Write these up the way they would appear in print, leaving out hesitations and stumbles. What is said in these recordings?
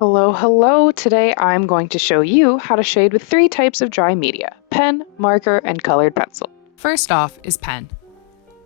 Hello, hello. Today I'm going to show you how to shade with three types of dry media: pen, marker, and colored pencil. First off is pen.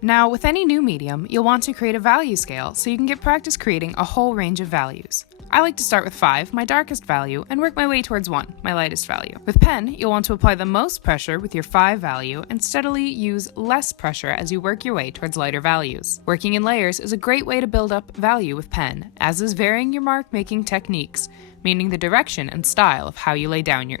Now, with any new medium, you'll want to create a value scale so you can get practice creating a whole range of values. I like to start with 5, my darkest value, and work my way towards 1, my lightest value. With pen, you'll want to apply the most pressure with your 5 value and steadily use less pressure as you work your way towards lighter values. Working in layers is a great way to build up value with pen, as is varying your mark making techniques, meaning the direction and style of how you lay down your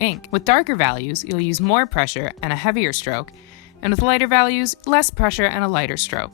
ink. With darker values, you'll use more pressure and a heavier stroke, and with lighter values, less pressure and a lighter stroke.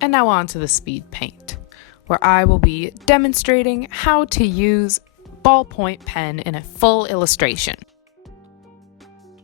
And now on to the speed paint, where I will be demonstrating how to use ballpoint pen in a full illustration.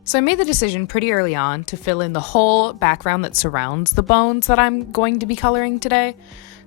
So I made the decision pretty early on to fill in the whole background that surrounds the bones that I'm going to be coloring today,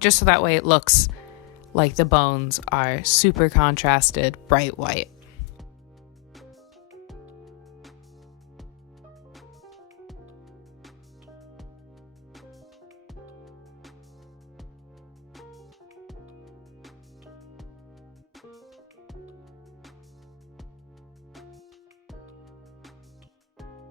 just so that way it looks like the bones are super contrasted, bright white.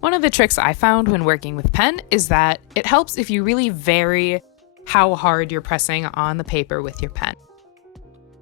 One of the tricks I found when working with pen is that it helps if you really vary how hard you're pressing on the paper with your pen.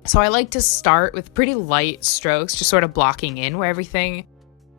So I like to start with pretty light strokes, just sort of blocking in where everything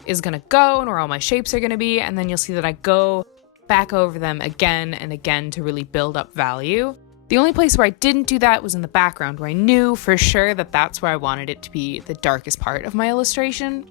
is going to go and where all my shapes are going to be, and then you'll see that I go back over them again and again to really build up value. The only place where I didn't do that was in the background, where I knew for sure that that's where I wanted it to be the darkest part of my illustration.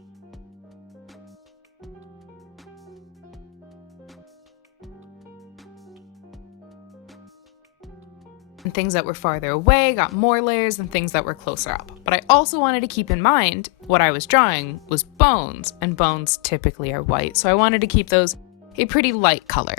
And things that were farther away got more layers than things that were closer up. But I also wanted to keep in mind what I was drawing was bones, and bones typically are white, so I wanted to keep those a pretty light color.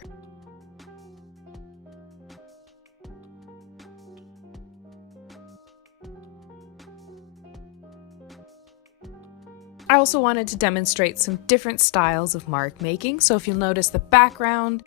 I also wanted to demonstrate some different styles of mark making, so if you'll notice, the background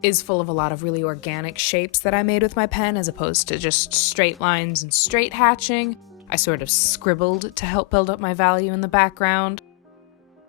is full of a lot of really organic shapes that I made with my pen, as opposed to just straight lines and straight hatching. I sort of scribbled to help build up my value in the background.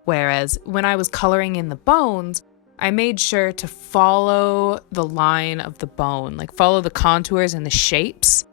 Whereas when I was coloring in the bones, I made sure to follow the line of the bone, like follow the contours and the shapes.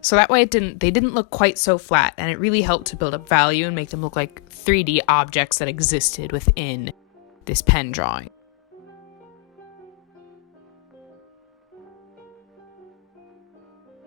So that way they didn't look quite so flat, and it really helped to build up value and make them look like 3D objects that existed within this pen drawing.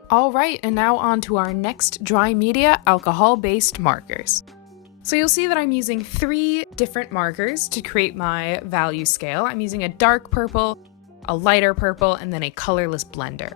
All right, and now on to our next dry media, alcohol-based markers. So you'll see that I'm using 3 different markers to create my value scale. I'm using a dark purple, a lighter purple, and then a colorless blender.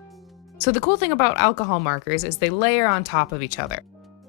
So the cool thing about alcohol markers is they layer on top of each other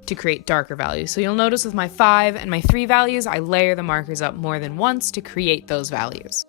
to create darker values. So you'll notice with my 5 and my 3 values, I layer the markers up more than once to create those values.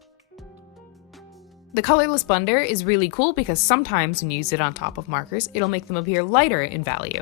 The colorless blender is really cool because sometimes when you use it on top of markers, it'll make them appear lighter in value.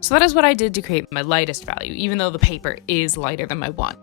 So that is what I did to create my lightest value, even though the paper is lighter than my 1.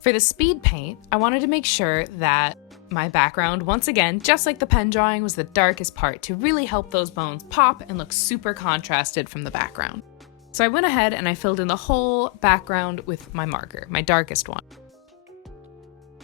For the speed paint, I wanted to make sure that my background, once again, just like the pen drawing, was the darkest part to really help those bones pop and look super contrasted from the background. So I went ahead and I filled in the whole background with my marker, my darkest one.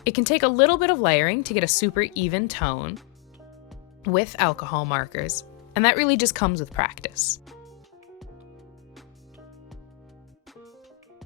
It can take a little bit of layering to get a super even tone with alcohol markers, and that really just comes with practice.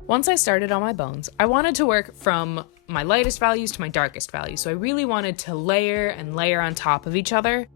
Once I started on my bones, I wanted to work from my lightest values to my darkest values, so I really wanted to layer and layer on top of each other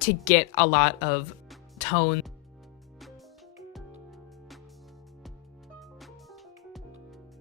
to get a lot of tone.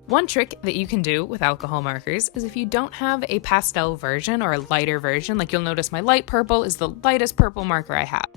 One trick that you can do with alcohol markers is if you don't have a pastel version or a lighter version, like you'll notice my light purple is the lightest purple marker I have,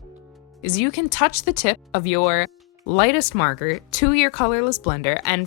is you can touch the tip of your lightest marker to your colorless blender, and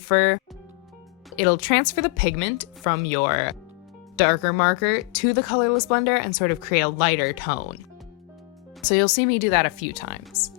it'll transfer the pigment from your darker marker to the colorless blender and sort of create a lighter tone. So you'll see me do that a few times.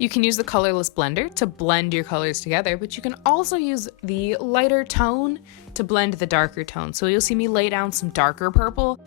You can use the colorless blender to blend your colors together, but you can also use the lighter tone to blend the darker tone. So you'll see me lay down some darker purple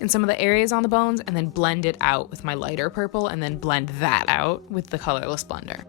in some of the areas on the bones and then blend it out with my lighter purple and then blend that out with the colorless blender.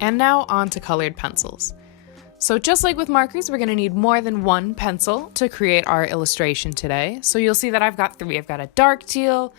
And now on to colored pencils. So just like with markers, we're gonna need more than one pencil to create our illustration today. So you'll see that I've got three. I've got a dark teal,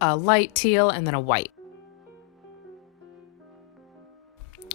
a light teal, and then a white.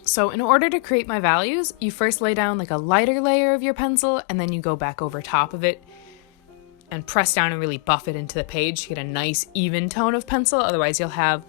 So in order to create my values, you first lay down like a lighter layer of your pencil, and then you go back over top of it and press down and really buff it into the page to get a nice even tone of pencil. Otherwise you'll have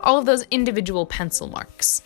all of those individual pencil marks.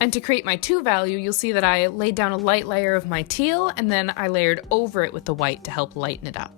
And to create my 2 value, you'll see that I laid down a light layer of my teal and then I layered over it with the white to help lighten it up.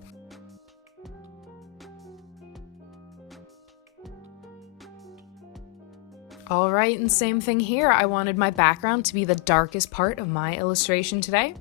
All right, and same thing here. I wanted my background to be the darkest part of my illustration today.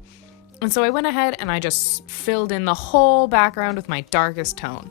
And so I went ahead and I just filled in the whole background with my darkest tone.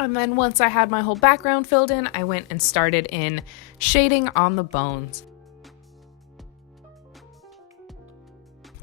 And then once I had my whole background filled in, I went and started in shading on the bones.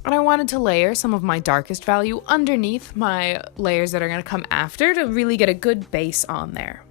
And I wanted to layer some of my darkest value underneath my layers that are going to come after to really get a good base on there.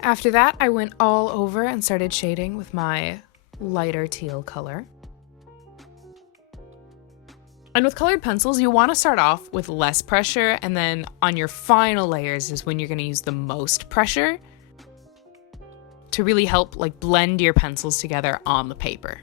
After that, I went all over and started shading with my lighter teal color. And with colored pencils, you want to start off with less pressure, and then on your final layers is when you're going to use the most pressure to really help like blend your pencils together on the paper.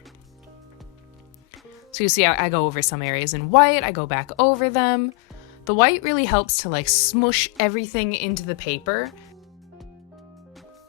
So you see I go over some areas in white, I go back over them. The white really helps to like smush everything into the paper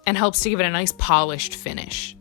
and helps to give it a nice polished finish.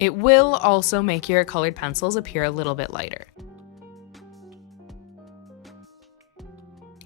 It will also make your colored pencils appear a little bit lighter.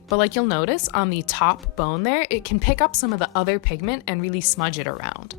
But like you'll notice on the top bone there, it can pick up some of the other pigment and really smudge it around.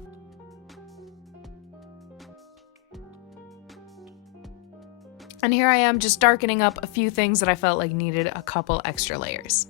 And here I am just darkening up a few things that I felt like needed a couple extra layers.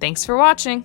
Thanks for watching!